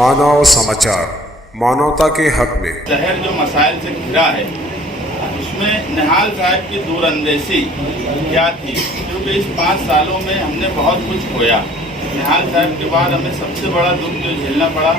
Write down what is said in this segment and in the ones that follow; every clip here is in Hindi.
मानव समाचार, मानवता के हक में। शहर जो मसाइल से घिरा है उसमें निहाल साहब की दूरअंदेशी क्या थी, क्योंकि इस 5 सालों में हमने बहुत कुछ खोया। निहाल साहब के बाद हमें सबसे बड़ा दुख जो झेलना पड़ा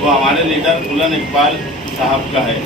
वो हमारे लीडर बुलंद इकबाल साहब का है।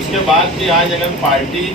उसके बाद भी आज अगर पार्टी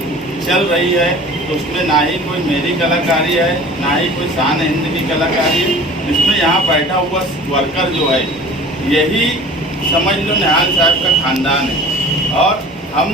चल रही है तो उसमें ना ही कोई मेरी कलाकारी है, ना ही कोई शान हिंद की कलाकारी है। इसमें यहाँ बैठा हुआ वर्कर जो है यही समझ लो निहाल साहब का खानदान है। और हम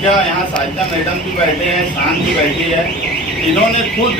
क्या यहाँ साजिदा मैडम भी बैठे हैं, शान भी बैठी है, इन्होंने खुद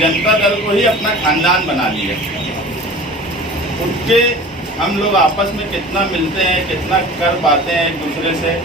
जनता दल को ही अपना खानदान बना लिया। उठ के हम लोग आपस में कितना मिलते हैं, कितना कर पाते हैं एक दूसरे से,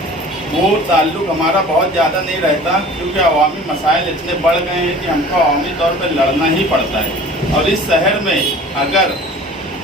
वो ताल्लुक हमारा बहुत ज़्यादा नहीं रहता, क्योंकि अवामी मसाइल इतने बढ़ गए हैं कि हमको अवामी तौर पर लड़ना ही पड़ता है। और इस शहर में अगर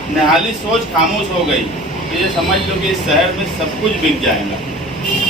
निहाली सोच खामोश हो गई तो ये समझ लो कि इस शहर में सब कुछ बिक जाएगा,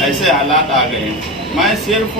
ऐसे हालात आ गए हैं। मैं सिर्फ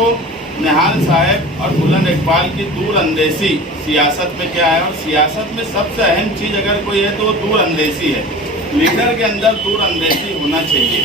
निहाल साहब और बुलंद इकबाल की दूरअंदेशी सियासत में क्या है, और सियासत में सबसे अहम चीज़ अगर कोई है तो वो दूरअंदेशी है। लीडर के अंदर दूरअंदेशी होना चाहिए।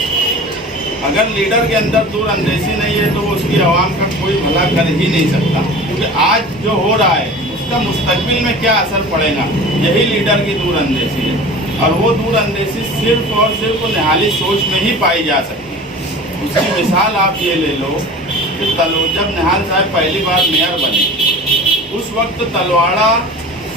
अगर लीडर के अंदर दूरअंदेशी नहीं है तो उसकी आवाम का कोई भला कर ही नहीं सकता, क्योंकि आज जो हो रहा है उसका मुस्तकबिल में क्या असर पड़ेगा, यही लीडर की दूरअंदेशी है। और वो दूरअंदेशी सिर्फ और सिर्फ निहाली सोच में ही पाई जा सकती है। उसकी मिसाल आप ये ले लो कि जब निहाल साहब पहली बार मेयर बने उस वक्त तलवाड़ा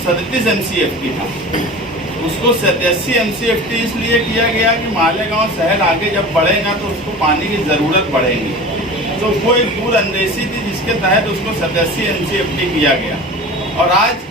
37 MCFT था। उसको 87 MCFT इसलिए किया गया कि मालेगांव शहर आगे जब बढ़ेगा तो उसको पानी की ज़रूरत पड़ेगी, तो वो एक दूरअंदेशी थी जिसके तहत उसको 87 MCFT किया गया। और आज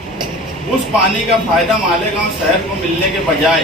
उस पानी का फ़ायदा मालेगांव शहर को मिलने के बजाय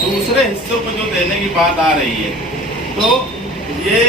दूसरे हिस्सों को जो देने की बात आ रही है, तो ये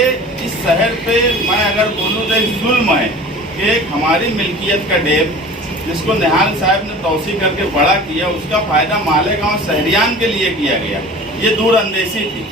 इस शहर पे मैं अगर बोलूँ तो एक जुल्म है कि एक हमारी मिल्कियत का डैम जिसको निहाल साहब ने तोसी करके बड़ा किया, उसका फ़ायदा मालेगांव शहरियान के लिए किया गया। ये दूरअंदेशी थी,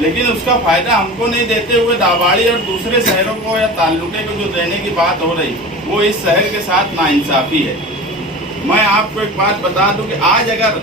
लेकिन उसका फ़ायदा हमको नहीं देते हुए दाबाड़ी और दूसरे शहरों को या ताल्लुके को जो देने की बात हो रही वो इस शहर के साथ नाइंसाफ़ी है। मैं आपको एक बात बता दूं कि आज अगर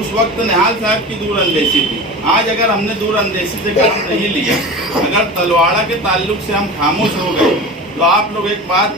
उस वक्त निहाल साहब की दूरअंदेशी थी, आज अगर हमने दूरअंदेशी से काम नहीं लिया, अगर तलवाड़ा के ताल्लुक से हम खामोश हो गए, तो आप लोग एक बात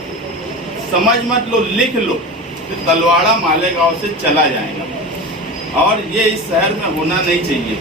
समझ मत लो, लिख लो कि तलवाड़ा मालेगांव से चला जाएगा। और ये इस शहर में होना नहीं चाहिए।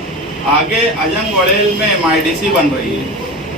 आगे अजंग वड़ेल में MIDC बन रही है,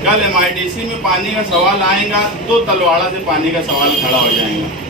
कल MIDC में पानी का सवाल आएगा तो तलवाड़ा से पानी का सवाल खड़ा हो जाएगा।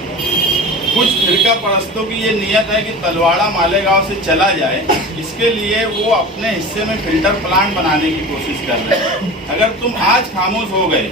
कुछ फिरका परस्तों की ये नियत है कि तलवाड़ा मालेगांव से चला जाए, इसके लिए वो अपने हिस्से में फिल्टर प्लांट बनाने की कोशिश कर रहे हैं। अगर तुम आज खामोश हो गए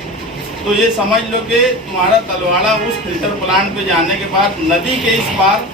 तो ये समझ लो कि तुम्हारा तलवाड़ा उस फिल्टर प्लांट पे जाने के बाद नदी के इस पार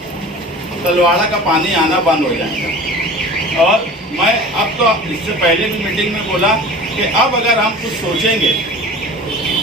तलवाड़ा का पानी आना बंद हो जाएगा। और मैं अब तो इससे पहले की मीटिंग में बोला कि अब अगर हम कुछ सोचेंगे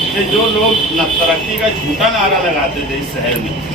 कि जो लोग तरक्की का झूठा नारा लगाते थे इस शहर में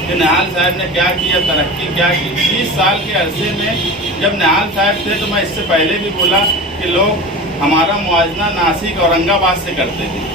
कि निहाल साहब ने क्या किया, तरक्की क्या की, 20 साल के अरसे में जब निहाल साहब थे तो मैं इससे पहले भी बोला कि लोग हमारा मुआवजा नासिक औरंगाबाद से करते थे।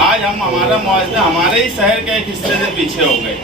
आज हम हमारा मुआवजा हमारे ही शहर के एक हिस्से से पीछे हो गए,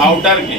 आउटर के।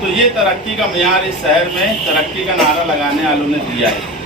तो ये तरक्की का मियार इस शहर में तरक्की का नारा लगाने वालों ने दिया है।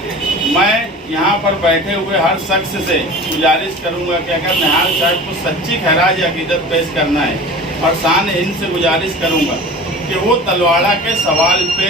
मैं यहाँ पर बैठे हुए हर शख्स से गुजारिश करूँगा कि अगर निहाल साहब को सच्ची खराज अकीदत पेश करना है, और शान हिंद से गुजारिश करूंगा कि वो तलवाड़ा के सवाल पे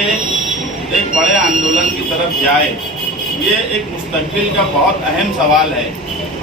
एक बड़े आंदोलन की तरफ जाए। ये एक मुस्तकबिल का बहुत अहम सवाल है।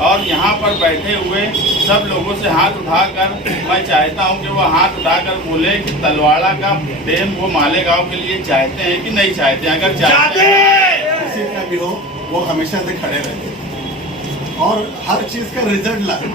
और यहाँ पर बैठे हुए सब लोगों से हाथ उठाकर मैं चाहता हूँ कि वो हाथ उठाकर बोले कि तलवाड़ा का डैम वो मालेगांव के लिए चाहते हैं कि नहीं चाहते हैं। अगर चाहते हैं किसी का भी हो वो हमेशा से खड़े रहते और हर चीज़ का रिजल्ट लाए।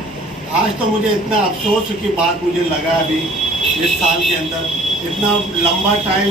आज तो मुझे इतना अफसोस की बात मुझे लगा अभी इस साल के अंदर इतना लंबा टाइम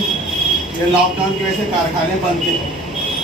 ये लॉकडाउन की वजह से कारखाने बंद थे,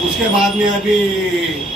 उसके बाद में अभी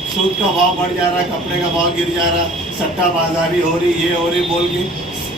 सूद का भाव बढ़ जा रहा है, कपड़े का भाव गिर जा रहा, सट्टा बाजारी हो रही, ये हो रही बोल के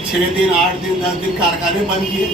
6 दिन 8 दिन 10 दिन कारखाने बंद किए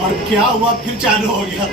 और क्या हुआ फिर चालू हो गया।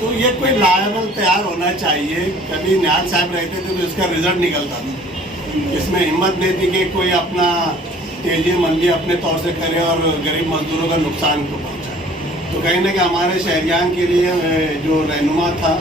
तो ये कोई लायबल तैयार होना चाहिए। कभी निहाल साहब रहते थे तो इसका रिजल्ट निकलता था, इसमें हिम्मत नहीं थी कि कोई अपना तेजी मंदी अपने तौर से करे और गरीब मजदूरों का नुकसान को पहुंचाए। तो कहीं ना कहीं हमारे शहरियान के लिए जो रहनुमा था,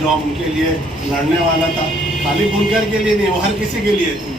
जो उनके लिए लड़ने वाला था, खाली बुनकर के लिए नहीं, वो हर किसी के लिए थी।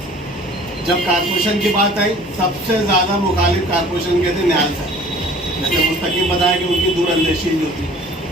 जब कारपोरेशन की बात आई, सबसे ज़्यादा मुखालिफ कारपोरेशन के थे निहाल साहब। जैसे मुस्तकीम बताया कि उनकी दूरअंदेशी जो थी,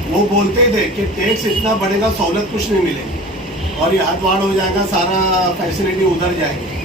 वो बोलते थे कि टैक्स इतना बढ़ेगा, सहूलत कुछ नहीं मिलेगी और ये हटवाड़ हो जाएगा, सारा फैसिलिटी उधर जाएगी।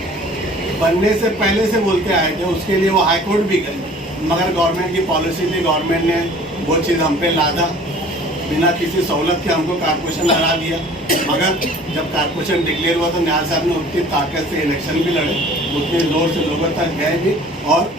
बनने से पहले से बोलते आए थे, उसके लिए वो हाई कोर्ट भी गए, मगर गवर्नमेंट की पॉलिसी थी, गवर्नमेंट ने वो चीज़ हम पे लादा, बिना किसी सहूलत के हमको कारपोरेशन लगा दिया। मगर जब कारपोरेशन डिक्लेयर हुआ तो निहाल साहब ने उतनी ताकत से इलेक्शन भी लड़े, उतने जोर से लोगों तक गए भी, और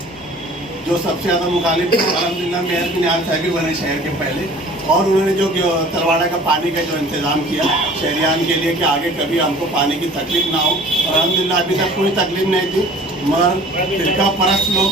जो सबसे ज़्यादा मुखालिफ थे अलहमदिल्ला मेयर भी निहाल साहब ही बने शहर के पहले। और उन्होंने जो तलवाड़ा का पानी का जो इंतज़ाम किया शहरियान के लिए कि आगे कभी हमको पानी की तकलीफ ना हो, और अलहमदिल्ला अभी तक कोई तकलीफ नहीं थी। मगर फिरका परस्त लोग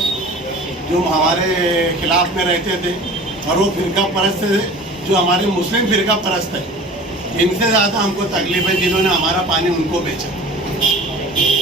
जो हमारे खिलाफ में रहते थे, और वो फिरका परस्त जो हमारे मुस्लिम फिरका परस्त है, इनसे ज़्यादा हमको तकलीफ है जिन्होंने हमारा पानी उनको बेचा।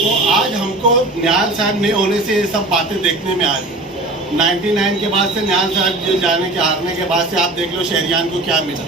तो आज हमको निहाल साहब नहीं होने से ये सब बातें देखने में आ रही। 99 के बाद से निहाल साहब जो जाने के हारने के बाद से आप देख लो शहरियान को क्या मिला।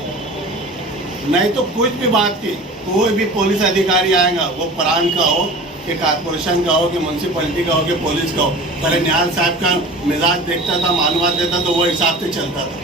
नहीं तो कुछ भी बात की, कोई भी पुलिस अधिकारी आएगा, वो प्रांत का हो कि कारपोरेशन का हो कि म्यूनसिपलिटी का हो कि पुलिस का हो, पहले निहाल साहब का मिजाज देखता था, मालूमात देता, तो वो हिसाब से चलता था।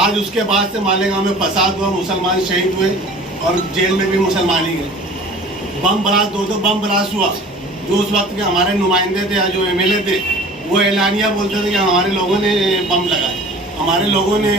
आज उसके बाद से मालेगांव में फसाद हुआ, मुसलमान शहीद हुए और जेल में भी मुसलमान ही गए। बम ब्लास्ट, 2 बम ब्लास्ट हुआ। जो उस वक्त के हमारे नुमाइंदे थे या जो MLA थे, वो एलानिया बोलते थे कि हमारे लोगों ने बम लगाए, हमारे लोगों ने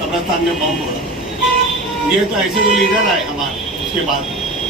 कब्रिस्तान में बम फोड़ा। ये तो ऐसे तो लीडर आए हमारे उसके बाद,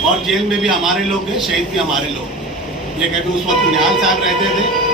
और जेल में भी हमारे लोग गए, शहीद भी हमारे लोग। ये कहते उस वक्त निहाल साहब रहते थे,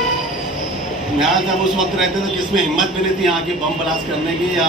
निहाल साहब उस वक्त रहते थे जिसमें हिम्मत भी नहीं थी यहाँ की बम ब्लास्ट करने की या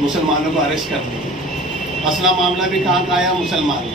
मुसलमानों को अरेस्ट करने की। असला मामला भी कहाँ का आया, मुसलमान।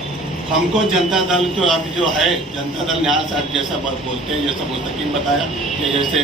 हमको जनता दल जो अभी जो है, जनता दल निहाल साहब जैसा बोलते हैं, जैसा मुस्तकीम बताया कि जैसे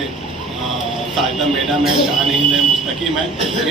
साहिदा मैडम है, शान हिंद है, मुस्तकीम है,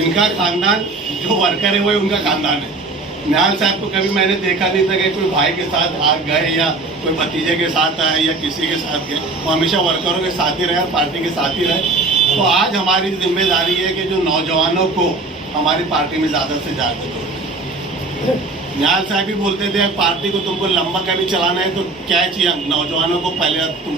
इनका खानदान जो वर्कर है वही उनका खानदान है। निहाल साहब को कभी मैंने देखा नहीं था कि कोई भाई के साथ आ गए या कोई भतीजे के साथ आए या किसी के साथ गए, वो हमेशा वर्करों के साथ ही रहे और पार्टी के साथ ही रहे। तो आज हमारी जिम्मेदारी है कि जो नौजवानों को हमारी पार्टी में ज़्यादा से ज़्यादा जोड़ें। निहाल साहब भी बोलते थे पार्टी को तुमको लंबा कभी चलाना है तो कैच, या नौजवानों को पहले तुम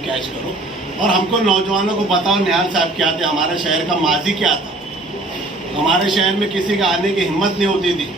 कैच करो, और हमको नौजवानों को बताओ निहाल साहब क्या थे, हमारे शहर का माजी क्या था। हमारे शहर में किसी का आने की हिम्मत नहीं होती थी,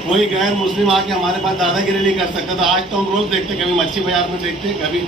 कोई गैर मुस्लिम आके हमारे पास दादागिरी नहीं कर सकता था। आज तो हम रोज़ देखते, कभी मच्छी बाजार में देखते, कभी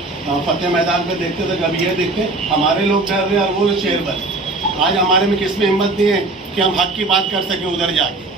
फतेह मैदान में देखते थे, कभी ये देखते, हमारे लोग डर रहे और वो शेर बने। आज हमारे में किस में हिम्मत नहीं है कि हम हक की बात कर सके उधर जाके।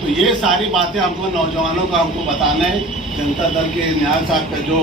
तो ये सारी बातें हमको नौजवानों को हमको बताना है। जनता दल के निहाल साहब का जो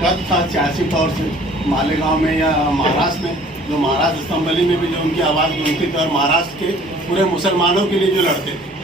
कद था सियासी तौर से मालेगांव में या महाराष्ट्र में, जो महाराष्ट्र असेंबली में भी जो उनकी आवाज़ बुलंदी थी, और महाराष्ट्र के पूरे मुसलमानों के लिए जो लड़ते थे,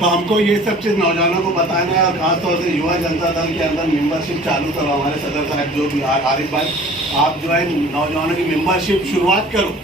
तो हमको ये सब चीज़ नौजवानों को बताना है। और ख़ासतौर से युवा जनता दल के अंदर मेंबरशिप चालू करो। हमारे सदर साहब जो भी आरिफ भाई, आप जो है नौजवानों की मेंबरशिप शुरुआत करो।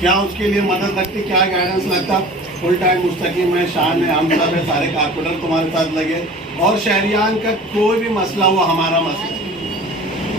क्या उसके लिए मदद लगती, क्या गाइडेंस लगता, फुल टाइम मुस्तकीम है, शान है, हम सब है, सारे कारपोरेटर तुम्हारे साथ लगे, और शहरियान का कोई भी मसला हुआ हमारा मसला।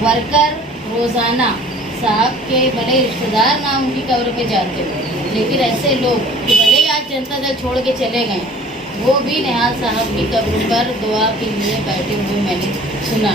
वर्कर रोजाना साहब के भले रिश्तेदार ना उनकी कब्र पे जाते हो, लेकिन ऐसे लोग कि भले आज जनता दल छोड़ के चले गए, वो भी निहाल साहब की कब्र पर दुआ के लिए बैठे हुए मैंने सुना।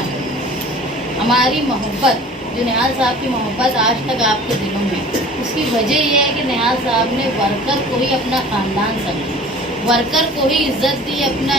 हमारी मोहब्बत, जो निहाल साहब की मोहब्बत आज तक आपके दिलों में, उसकी वजह यह है कि निहाल साहब ने वर्कर को ही अपना ख़ानदान समझा, वर्कर को ही इज्जत दी, अपना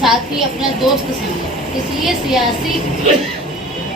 साथी, अपना दोस्त समझा। इसलिए सियासी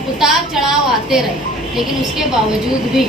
उतार चढ़ाव आते रहे, लेकिन उसके बावजूद भी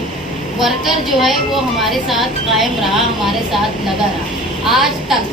वर्कर जो है वो हमारे साथ कायम रहा, हमारे साथ लगा रहा आज तक।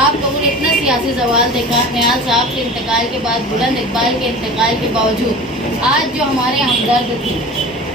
आप लोगों ने इतना सियासी सवाल देखा, निहाल साहब के इंतकाल के बाद, बुलंद इकबाल के इंतकाल के बावजूद आज जो हमारे हमदर्द थे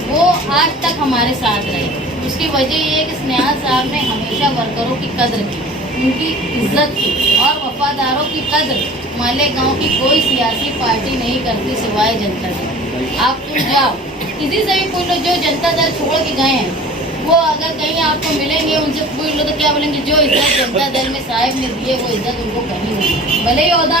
वो आज तक हमारे साथ रहे। उसकी वजह ये है कि निहाल साहब ने हमेशा वर्करों की कद्र की, उनकी इज्जत की, और वफादारों की कद्र मालेगांव की कोई सियासी पार्टी नहीं करती सिवाय जनता दल। आप तुम जाओ किसी से भी पूछ लो, जो जनता दल छोड़ के गए हैं वो अगर कहीं आपको मिलेंगे, उनसे पूछ लो तो क्या बोलेंगे, जो इज्जत जनता दल में साहिब ने दी है वो इज्जत उनको कहीं नहीं, भले ही ओहदा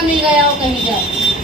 मिल गया हो कहीं जाओ,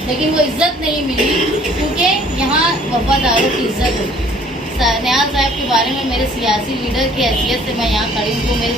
लेकिन वो इज्जत नहीं मिली, क्योंकि यहाँ वफादारों की इज्जत होती है। निहाल साहब के बारे में मेरे सियासी लीडर की हैसियत से मैं यहाँ खड़ी हूँ, तो मेरे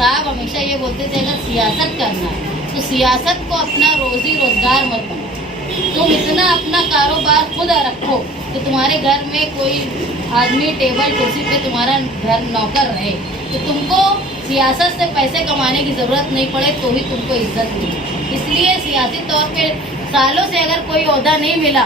साहब हमेशा ये बोलते थे अगर सियासत करना है तो सियासत को अपना रोजी रोजगार मत बनाओ। तुम इतना अपना कारोबार खुद रखो तो तुम्हारे घर में कोई आदमी टेबल कुर्सी पे तुम्हारा घर नौकर रहे, तो तुमको सियासत से पैसे कमाने की ज़रूरत नहीं पड़े तो ही तुमको इज्जत मिले। इसलिए सियासी तौर पे सालों से अगर कोई ओहदा नहीं मिला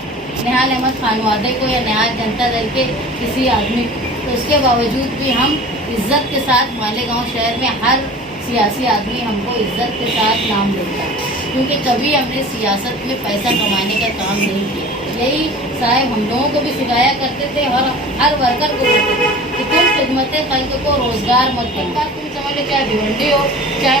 निहाल अहमद खानवादे को या निहाल जनता दल के किसी आदमी को, तो उसके बावजूद भी हम इज्जत के साथ मालेगांव शहर में हर सियासी आदमी हमको इज्जत के साथ नाम देता है, क्योंकि कभी हमने सियासत में पैसा कमाने का काम नहीं किया। यही साहब हम लोगों को भी सिखाया करते थे और हर वर्कर को कहते थे कि तुम खिदमत खल्क को रोजगार मत करना। तुम समझ लो चाहे भिवंडी हो, चाहे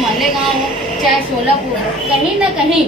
मालेगांव हो, चाहे शोलापुर हो, कहीं ना कहीं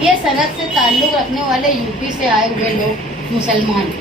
ये सनत से ताल्लुक़ रखने वाले यूपी से आए हुए लोग मुसलमान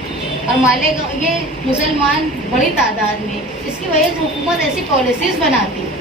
और मालेगांव ये मुसलमान बड़ी तादाद में, इसकी वजह से हुकूमत ऐसी पॉलिसीज़ बनाती है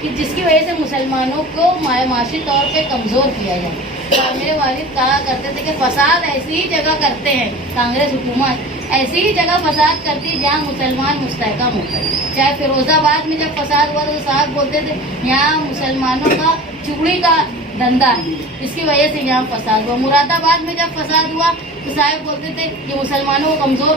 कि जिसकी वजह से मुसलमानों को माशी तौर पे कमज़ोर किया जाए। और मेरे वालिद कहा करते थे कि फसाद ऐसी ही जगह करते हैं, कांग्रेस हुकूमत ऐसी ही जगह फसाद करती है जहाँ मुसलमान मुस्तहकम होता है। चाहे फिरोज़ाबाद में जब फसाद हुआ तो साहब बोलते थे यहाँ मुसलमानों का चुगड़ी का धंधा है, इसकी वजह से यहाँ फसाद हुआ। मुरादाबाद में जब फसाद हुआ तो साहब बोलते थे कि मुसलमानों को कमज़ोर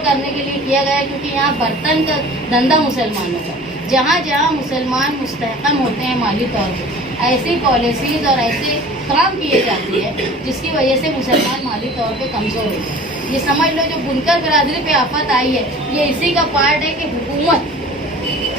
करने के लिए किया गया, क्योंकि यहाँ बर्तन का धंधा मुसलमानों का। जहाँ जहाँ मुसलमान मुस्तहकम होते हैं माली तौर पर, ऐसी पॉलिसीज़ और ऐसे काम किए जाते हैं जिसकी वजह से मुसलमान माली तौर पे कमज़ोर होते हैं। ये समझ लो जो बुनकर बरादरी पे आफत आई है, ये इसी का पार्ट है कि हुकूमत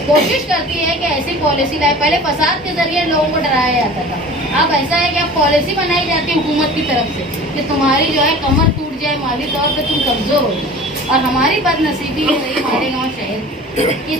कोशिश करती है कि ऐसी पॉलिसी लाए। पहले फसाद के जरिए लोगों को डराया जाता था, अब ऐसा है कि अब पॉलिसी बनाई जाती है हुकूमत की तरफ से कि तुम्हारी जो है कमर टूट जाए, माली तौर पे तुम कमज़ोर हो जाए। और हमारी बदनसीबी ये रही मालेगांव शहर कि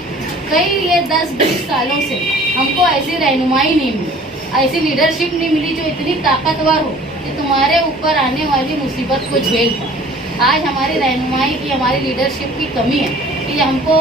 कई ये 10-20 सालों से हमको ऐसी रहनुमाई नहीं मिली, ऐसी लीडरशिप नहीं मिली जो इतनी ताकतवर हो कि तुम्हारे ऊपर आने वाली मुसीबत को झेल पाए। आज हमारी रहनुमाई की, हमारी लीडरशिप की कमी है कि हमको,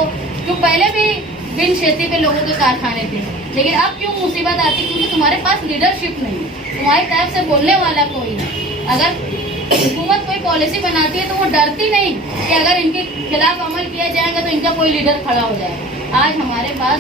क्यों पहले भी बिन खेती पे लोगों के कारखाने थे, लेकिन अब क्यों मुसीबत आती, क्योंकि तुम्हारे पास लीडरशिप नहीं है, तुम्हारी तरफ से बोलने वाला कोई नहीं। अगर हुकूमत कोई पॉलिसी बनाती है तो वो डरती नहीं कि अगर इनके खिलाफ अमल किया जाएगा तो इनका कोई लीडर खड़ा हो जाएगा। आज हमारे पास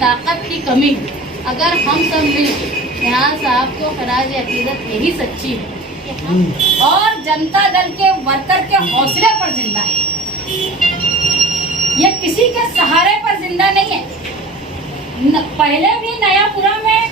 ताकत की कमी है। अगर हम सब मिलकर निहाल साहब को खराज अकीदत यही सच्ची है कि हम और जनता दल के वर्कर के हौसले पर जिंदा है, ये किसी के सहारे पर जिंदा नहीं है। पहले भी नयापुरा में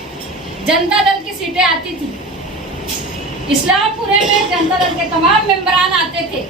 जनता दल की सीटें आती थी, इस्लामपुरे में जनता दल के तमाम मेंबरान आते थे।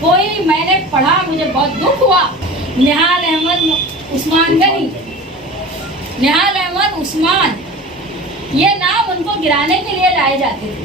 कोई, मैंने पढ़ा, मुझे बहुत दुख हुआ, निहाल अहमद उस्मान गनी, निहाल अहमद उस्मान, ये नाम उनको गिराने के लिए लाए जाते थे।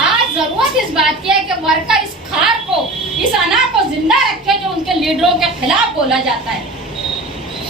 आज जरूरत इस बात की है कि वर्कर इस खार को, इस अना को जिंदा रखे जो उनके लीडरों के खिलाफ बोला जाता है।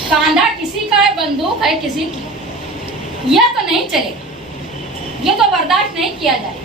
कांधा किसी का है, बंदूक है किसी की, यह तो नहीं चलेगा, ये तो बर्दाश्त नहीं किया जाए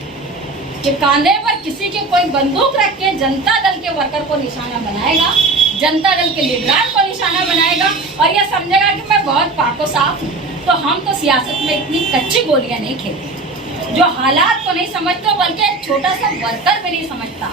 कि कांधे पर किसी के कोई बंदूक रख के जनता दल के वर्कर को निशाना बनाएगा, जनता दल के लीडरान को निशाना बनाएगा और यह समझेगा कि मैं बहुत पाको साफ हूँ। तो हम तो सियासत में इतनी कच्ची गोलियां नहीं खेलते जो हालात को नहीं समझते, बल्कि एक छोटा सा वर्कर भी नहीं समझता।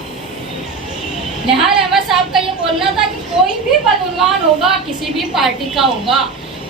निहाल अहमद साहब का ये बोलना था कि कोई भी बदउनवान होगा, किसी भी पार्टी का होगा,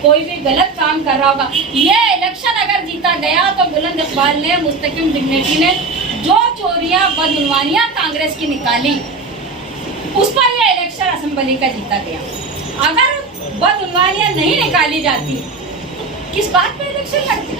कोई भी गलत काम कर रहा होगा, ये इलेक्शन अगर जीता गया तो बुलंद इकबाल ने, मुस्तकिम डिग्निटी ने जो चोरियां बदउनवानियां कांग्रेस की निकाली, उस पर यह इलेक्शन असेंबली का जीता गया। अगर बदउनवानियां नहीं निकाली जाती तो किस बात पे इलेक्शन लड़ते?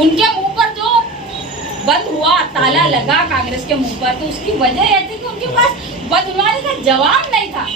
उनके मुंह पर जो बंद हुआ, ताला लगा कांग्रेस के मुंह पर, तो उसकी वजह यह थी कि उनके पास बदउनवानी का जवाब नहीं था।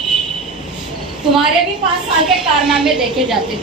तुम्हारे भी 5 साल के कारनामे देखे जाते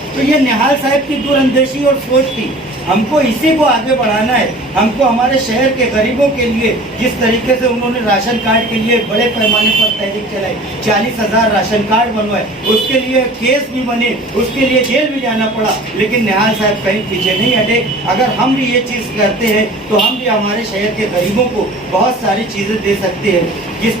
तो ये निहाल साहब की दूरअंदेशी और सोच थी। हमको इसी को आगे बढ़ाना है। हमको हमारे शहर के गरीबों के लिए, जिस तरीके से उन्होंने राशन कार्ड के लिए बड़े पैमाने पर तहरीक चलाई, 40,000 राशन कार्ड बनवाए, उसके लिए केस भी बने, उसके लिए जेल भी जाना पड़ा, लेकिन निहाल साहब कहीं पीछे नहीं हटे। अगर हम भी ये चीज़ करते हैं तो हम भी हमारे शहर के गरीबों को बहुत सारी चीज़ें दे सकते हैं। जिस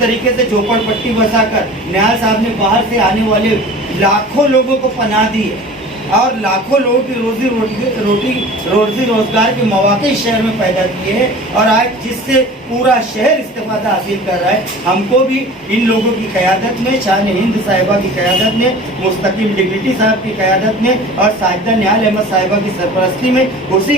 तरीके से झोपड़पट्टी बसाकर निहाल साहब ने बाहर से आने वाले लाखों लोगों को पनाह दी है, और लाखों लोगों की रोजी रोजगार के मौके इस शहर में पैदा किए हैं और आज जिससे पूरा शहर इस्तेफादा हासिल कर रहा है। हमको भी इन लोगों की क़यादत में, शान हिंद साहिबा की क़यादत में, मुस्तकिम डिग्निटी साहब की क़यादत में और साजिदा निहाल अहमद साहिबा की सरपरस्ती में उसी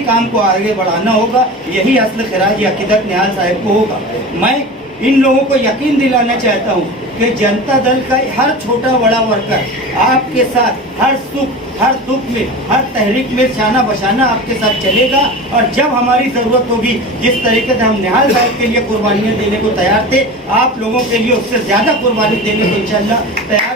काम को आगे बढ़ाना होगा। यही असल खिराज अकीदत निहाल साहिब को होगा। मैं इन लोगों को यकीन दिलाना चाहता हूँ कि जनता दल का हर छोटा बड़ा वर्कर आपके साथ हर सुख हर दुख में, हर तहरीक में शाना बशाना आपके साथ चलेगा। और जब हमारी ज़रूरत होगी, जिस तरीके से हम निहाल साहब के लिए कुर्बानियाँ देने को तैयार थे, आप लोगों के लिए उससे ज़्यादा कुर्बानी देने को इंशाल्लाह तैयार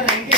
रहेंगे।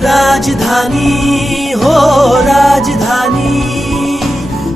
राजधानी हो राजधानी,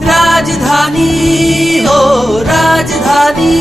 राजधानी हो राजधानी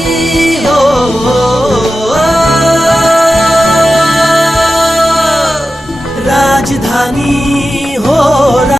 हो।